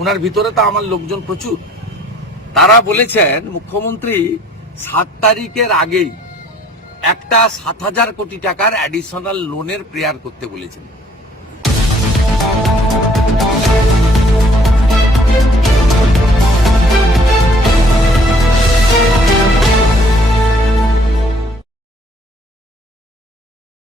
উনার ভিতরে তো আমার লোকজন প্রচুর। তারা বলেছেন মুখ্যমন্ত্রী 7 তারিখের আগেই একটা 7,000 কোটি টাকার অ্যাডিশনাল লোনের প্রেয়ার করতে বলেছেন।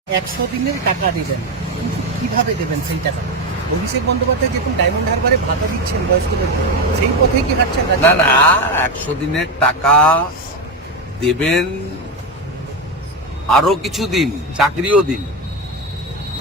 একশো দিনের টাকা দিবেন, কিন্তু কিভাবে দেবেন সেই টাকা? অভিষেক বন্দ্যোপাধ্যায় যেরকম ডায়মন্ড হারবারে ভাতা দিচ্ছেন বয়স্কদের, সেই পথেই কি হাঁটছেন? না না, 100 দিনের টাকা দেবেন, আরো কিছু দিন চাকরিও দিন,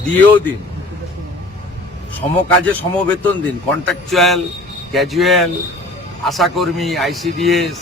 দিয়েও দিন, সমকাজে সমবেতন দিন, কন্ট্রাকচুয়াল, ক্যাজুয়াল, আশাকর্মী, ICDS,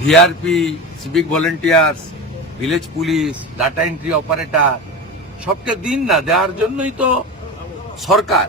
VRP, civic volunteers, village police, data entry operator, সবকে দিন না, দেওয়ার জন্যই তো সরকার।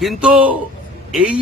কিন্তু এই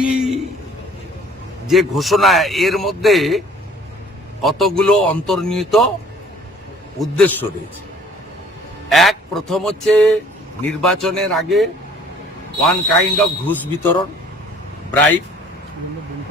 যে ঘোষণা, এর মধ্যে কতগুলো অন্তর্নিহিত উদ্দেশ্য রয়েছে। প্রথম হচ্ছে নির্বাচনের আগে ওয়ান কাইন্ড অফ ঘুষ বিতরণ, ব্রাইব।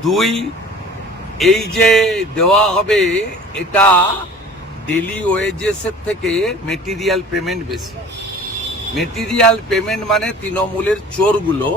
2, এই যে দেওয়া হবে এটা ডেলি ওয়েজেসের থেকে মেটেরিয়াল পেমেন্ট বেশি। মেটেরিয়াল পেমেন্ট মানে তৃণমূলের চোরগুলো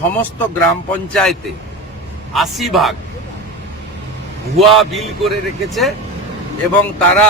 সমস্ত গ্রাম পঞ্চায়েতে 80% ভুয়া বিল করে রেখেছে এবং তারা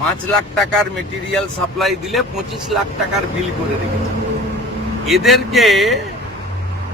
5 লাখ টাকার মেটেরিয়াল সাপ্লাই দিলে 25 লাখ টাকার বিল করে রেখেছে। এদেরকে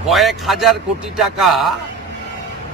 কয়েক হাজার কোটি টাকা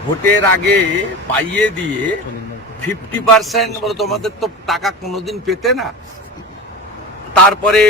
ভোটের আগে পাইয়ে দিয়ে 50% বলে তোমাদের তো টাকা কোনোদিন পেতে না। তারপরে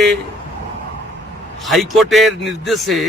হাইকোর্টের নির্দেশে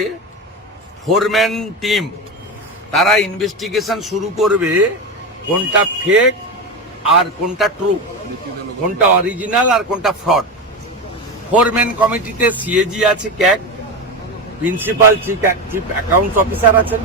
ফোরম্যান টিম তারা ইনভেস্টিগেশন শুরু করবে, কোনটা ফেক আর কোনটা ট্রু, কোনটা অরিজিনাল আর কোনটা ফ্রড। ফোরম্যান কমিটিতে সিএজি আছে, CAG, principal chief accounts officer আছেন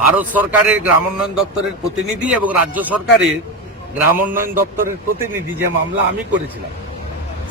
ভারত সরকারের গ্রামোন্নয়ন দপ্তরের প্রতিনিধি এবং রাজ্য সরকারের গ্রামোন্নয়ন দপ্তরের প্রতিনিধি। যে মামলা আমি করেছিলাম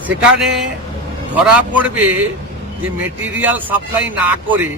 সেখানে ধরা পড়বে যে মেটেরিয়াল সাপ্লাই না করে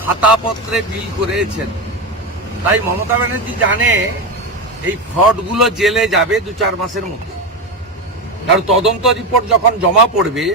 খাতাপত্রে বিল করেছেন। তাই মমতা ব্যানার্জি জানে এই ফ্রডগুলো জেলে যাবে 2-4 মাসের মধ্যে। কারণ তদন্ত রিপোর্ট যখন জমা পড়বে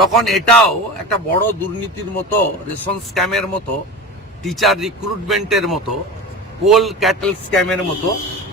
তখন এটাও একটা বড় দুর্নীতির মতো, রেশন স্ক্যামের মতো, টিচার রিক্রুটমেন্টের মতো, কোল ক্যাটেল স্ক্যামের মতো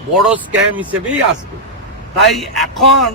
বড় স্ক্যাম হিসেবেই আসবে। তাই এখন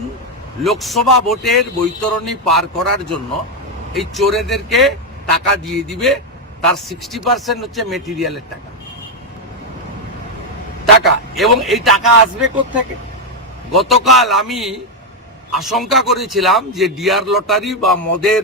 লোকসভা ভোটের বৈতরণী পার করার জন্য এই চোরেদেরকে টাকা দিয়ে দিবে। তার 60% হচ্ছে মেটেরিয়ালের টাকা এবং এই টাকা আসবে কোত্থেকে? গতকাল আমি আশঙ্কা করেছিলাম যে ডিআর লটারি বা মদের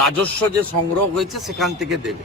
রাজস্ব যে সংগ্রহ হয়েছে সেখান থেকে দেবে,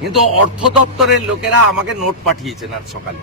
কিন্তু অর্থ দপ্তরের লোকেরা আমাকে নোট পাঠিয়েছেন আজ সকালে।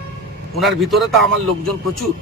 উনার ভিতরে তো আমার লোকজন প্রচুর।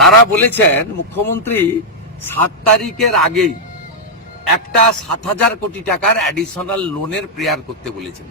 তারা বলেছেন মুখ্যমন্ত্রী 7 তারিখের আগেই একটা 7,000 কোটি টাকার অ্যাডিশনাল লোনের প্রেয়ার করতে বলেছেন।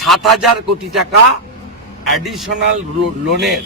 7,000 কোটি টাকা অ্যাডিশনাল লোনের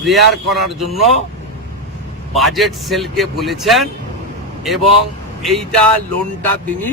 প্রেয়ার করার জন্য বাজেট সেলকে বলেছেন এবং এইটা লোনটা তিনি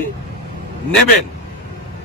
নেবেন,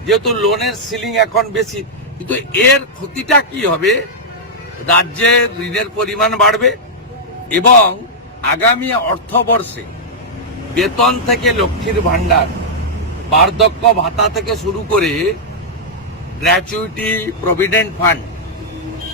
যেহেতু লোনের সিলিং এখন বেশি। কিন্তু এর ক্ষতিটা কি হবে? রাজ্যের ঋণের পরিমাণ বাড়বে এবং আগামী অর্থবর্ষে বেতন থেকে লক্ষ্মীর ভান্ডার, বার্ধক্য ভাতা থেকে শুরু করে গ্র্যাচুইটি, প্রভিডেন্ট ফান্ড,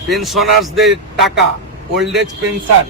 পেনশনার্সদের টাকা, ওল্ড এজ পেনশন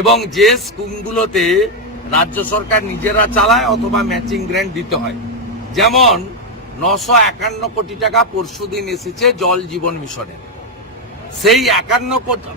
এবং যে স্কিমগুলোতে রাজ্য সরকার নিজেরা চালায় অথবা ম্যাচিং গ্র্যান্ট দিতে হয়, যেমন 951 কোটি টাকা পরশুদিন এসেছে জল জীবন মিশনের। সেই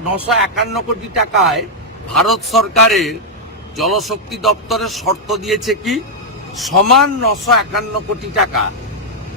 951 কোটি টাকায় ভারত সরকারের জলশক্তি দপ্তরের শর্ত দিয়েছে কি, সমান 951 কোটি টাকা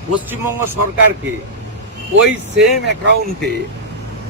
পশ্চিমবঙ্গ সরকারকে ওই সেম অ্যাকাউন্টে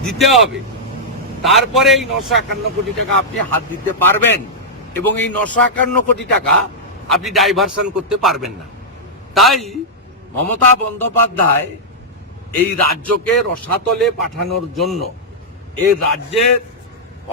দিতে হবে। তারপরে এই 951 কোটি টাকা আপনি হাত দিতে পারবেন এবং এই 951 কোটি টাকা আপনি ডাইভার্সন করতে পারবেন না। তাই মমতা বন্দ্যোপাধ্যায় এই রাজ্যকে রসাতলে পাঠানোর জন্য, এই রাজ্যের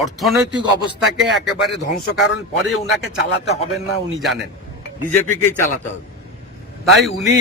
অর্থনৈতিক অবস্থাকে একেবারে ধ্বংস, কারণ পরে উনাকে চালাতে হবে না, উনি জানেন বিজেপিকেই চালাতে হবে। তাই উনি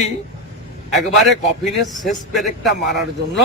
একবারে কফিনের শেষ পেরেকটা মারার জন্য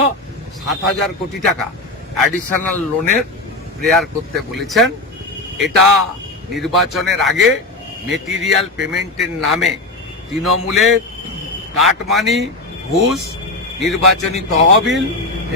7,000 কোটি টাকা অ্যাডিশনাল লোনের প্রেয়ার করতে বলেছেন। এটা নির্বাচনের আগে মেটেরিয়াল পেমেন্টের নামে তৃণমূলের কাটমানি, ঘুষ, নির্বাচনী তহবিল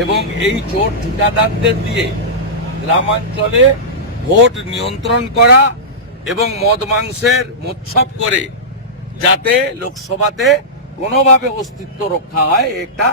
এবং এই চোর ঠিকাদারদের দিয়ে গ্রামাঞ্চলে ভোট নিয়ন্ত্রণ করা এবং মদ মাংসের মোৎসব করে যাতে লোকসভাতে কোনোভাবে অস্তিত্ব রক্ষা হয় একটা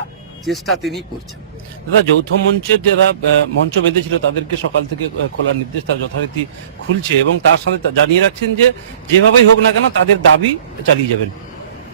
চেষ্টা তিনি করছেন। দাদা, যৌথ মঞ্চের যারা মঞ্চ বেঁধেছিল তাদেরকে সকাল থেকে খোলার নির্দেশ তারা যথারীতি খুলছে এবং তার সাথে জানিয়ে রাখছেন যে যেভাবেই হোক না কেন তাদের দাবি চালিয়ে যাবেন।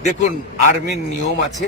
দেখুন, আর্মির নিয়ম আছে,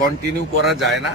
কন্টিনিউ করা যায় না,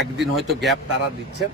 একদিন হয়তো গ্যাপ তারা দিচ্ছেন।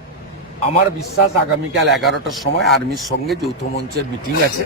আমার বিশ্বাস আগামীকাল 11টার সময় আর্মির সঙ্গে যৌথ মঞ্চের মিটিং আছে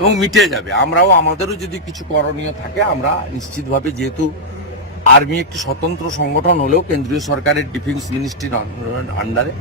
এবং মিটে যাবে। আমরাও আমাদেরও যদি কিছু করণীয় থাকে আমরা নিশ্চিতভাবে, যেহেতু আর্মি একটি স্বতন্ত্র সংগঠন হলেও কেন্দ্রীয় সরকারের ডিফেন্স মিনিস্ট্রির আন্ডারে,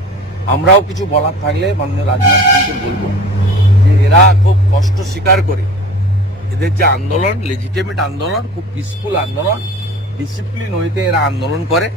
আমরাও কিছু বলার থাকলে মাননীয় রাজনাথ সিংকে বলবো যে এরা খুব কষ্ট স্বীকার করে এদের যে আন্দোলন, লেজিটিমেট আন্দোলন, খুব পিসফুল আন্দোলন, ডিসিপ্লিন হইতে এরা আন্দোলন করে,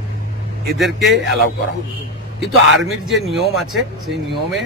এদেরকে অ্যালাউ করা হবে। কিন্তু আর্মির যে নিয়ম আছে সেই নিয়মে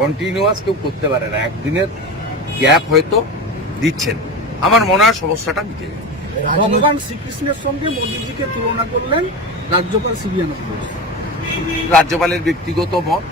কন্টিনিউয়াস কেউ করতে পারে না, একদিনের গ্যাপ হয়তো দিচ্ছেন। আমার মনে হয় সমস্যাটা মিটে যাবে। ভগবান শ্রীকৃষ্ণের সঙ্গে মোদীজিকে তুলনা করলেন রাজ্যপাল সিবি আনন্দ বোস। রাজ্যপালের ব্যক্তিগত মত,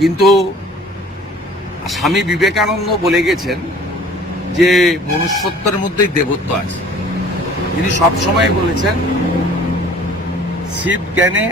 কিন্তু স্বামী বিবেকানন্দ বলে গেছেন যে মনুষ্যত্বের মধ্যেই দেবত্ব আছে। তিনি সবসময় বলেছেন শিব জ্ঞানে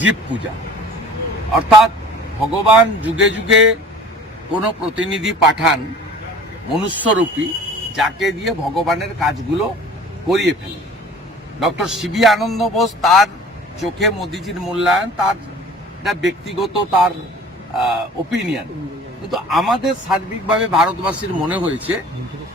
জীব পূজা, অর্থাৎ ভগবান যুগে যুগে কোনো প্রতিনিধি পাঠান মনুষ্যরূপী, যাকে দিয়ে ভগবানের কাজগুলো করিয়ে ফেলে। ডক্টর সিবি আনন্দ বোস তার চোখে মোদিজির মূল্যায়ন, তার ব্যক্তিগত তার ওপিনিয়ন, কিন্তু আমাদের সার্বিকভাবে ভারতবাসীর মনে হয়েছে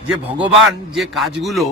যে ভগবান যে কাজগুলো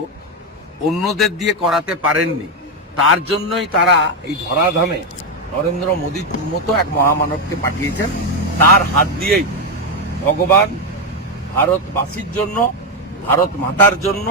অন্যদের দিয়ে করাতে পারেননি, তার জন্যই তারা এই ধরাধামে নরেন্দ্র মোদীর মতো এক মহামানবকে পাঠিয়েছেন। তার হাত দিয়েই ভগবান ভারতবাসীর জন্য, ভারত মাতার জন্য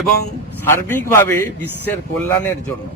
এবং সার্বিকভাবে বিশ্বের কল্যাণের জন্য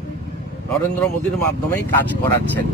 নরেন্দ্র মোদীর মাধ্যমেই কাজ করাচ্ছেন।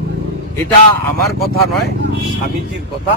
এটা আমার কথা নয়, স্বামীজির কথা।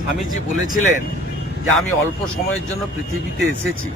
স্বামীজি বলেছিলেন যে আমি অল্প সময়ের জন্য পৃথিবীতে এসেছি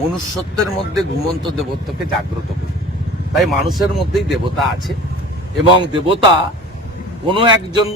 মনুষ্যত্বের মধ্যে ঘুমন্ত দেবত্বকে জাগ্রত করি। তাই মানুষের মধ্যেই দেবতা আছে এবং দেবতা কোনো একজন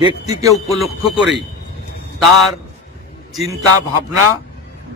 ব্যক্তিকে উপলক্ষ করেই তার চিন্তা ভাবনা,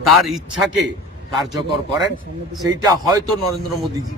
তার ইচ্ছাকে কার্যকর করেন। সেইটা হয়তো নরেন্দ্র মোদীজি।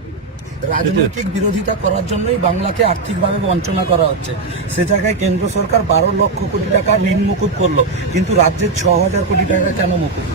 রাজনৈতিক বিরোধিতা করার জন্যই বাংলাকে আর্থিকভাবে বঞ্চনা করা হচ্ছে। সে জায়গায় কেন্দ্র সরকার 12 লক্ষ কোটি টাকা ঋণ মুকুব করলো, কিন্তু রাজ্যের 6,000 কোটি টাকা কেন মুকুব?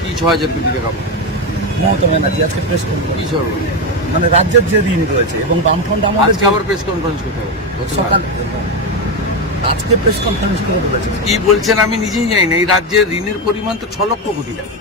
কি 6,000 কোটি টাকা? মমতা ব্যানার্জি আজকে প্রেস কনফারেন্স, কি সব মানে রাজ্যের যে ঋণ রয়েছে এবং বামফ্রন্ট আমাদের আজকে আবার প্রেস কনফারেন্স করতে হবে সকাল, আজকে প্রেস কনফারেন্স করে বলেছে। কি বলছেন আমি নিজেই জানি না। এই রাজ্যের ঋণের পরিমাণ তো 6 লক্ষ কোটি টাকা।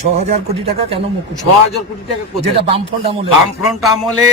6,000 কোটি টাকা কেন মুকুব? 6,000 কোটি টাকা কোথায়? যেটা বামফ্রন্ট আমলে, বামফ্রন্ট আমলে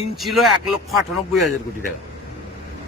ঋণ ছিল 1,98,000 কোটি টাকা।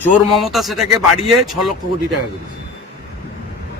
চোর মমতা সেটাকে বাড়িয়ে 6 লক্ষ কোটি টাকা করেছে।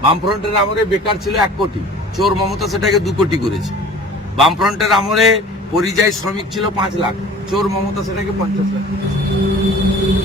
বামফ্রন্টের আমলে বেকার ছিল 1 কোটি, চোর মমতা সেটাকে 2 কোটি করেছে। বামফ্রন্টের আমলে পরিযায়ী শ্রমিক ছিল 5 লাখ, চোর মমতা সেটাকে 50 লাখ।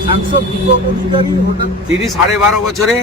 সাংসদ দীপক অধিকারী হঠাৎ তিনি 12.5 বছরে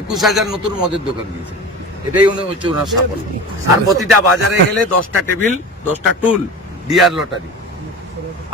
21,000 নতুন মদের দোকান দিয়েছে। এটাই হচ্ছে ওনার সাফল্য। আর প্রতিটা বাজারে গেলে 10টা টেবিল, 10টা টুল, ডিয়ার লটারি।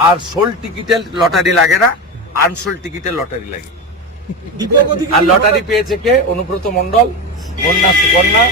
আর সোল্ড টিকিটের লটারি লাগে না, আনসোল্ড টিকিটের লটারি লাগে। দীপক আর অধিকারী লটারি পেয়েছে কে? অনুব্রত মণ্ডল, বন্যা সুকন্যা,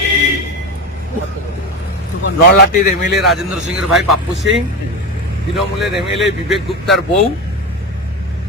নলাটির এমএলএ রাজেন্দ্র সিং এর ভাই পাপ্পু সিং, তৃণমূলের এমএলএ বিবেক গুপ্তার বউ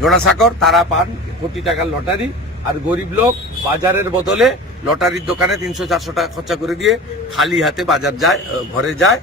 জোড়াসাগর, তারা পান কোটি টাকার লটারি। আর গরিব লোক বাজারের বদলে লটারির দোকানে 300-400 টাকা খরচা করে দিয়ে খালি হাতে বাজার যায়, ঘরে যায়,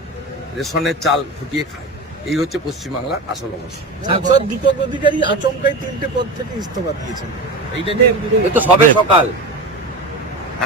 রেশনের চাল ফুটিয়ে খায়। এই হচ্ছে পশ্চিমবাংলার আসল অবস্থা। সাংসদ দীপক অধিকারী আচমকাই 3টে পদ থেকে ইস্তফা দিয়েছেন। এইটা নিয়ে এ তো সবে সকাল,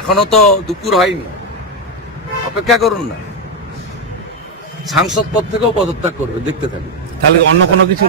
এখনো তো দুপুর হয়নি, অপেক্ষা করুন না। সাংসদ পদ থেকেও পদত্যাগ করবে, দেখতে থাকুন। তাহলে অন্য কোনো কিছু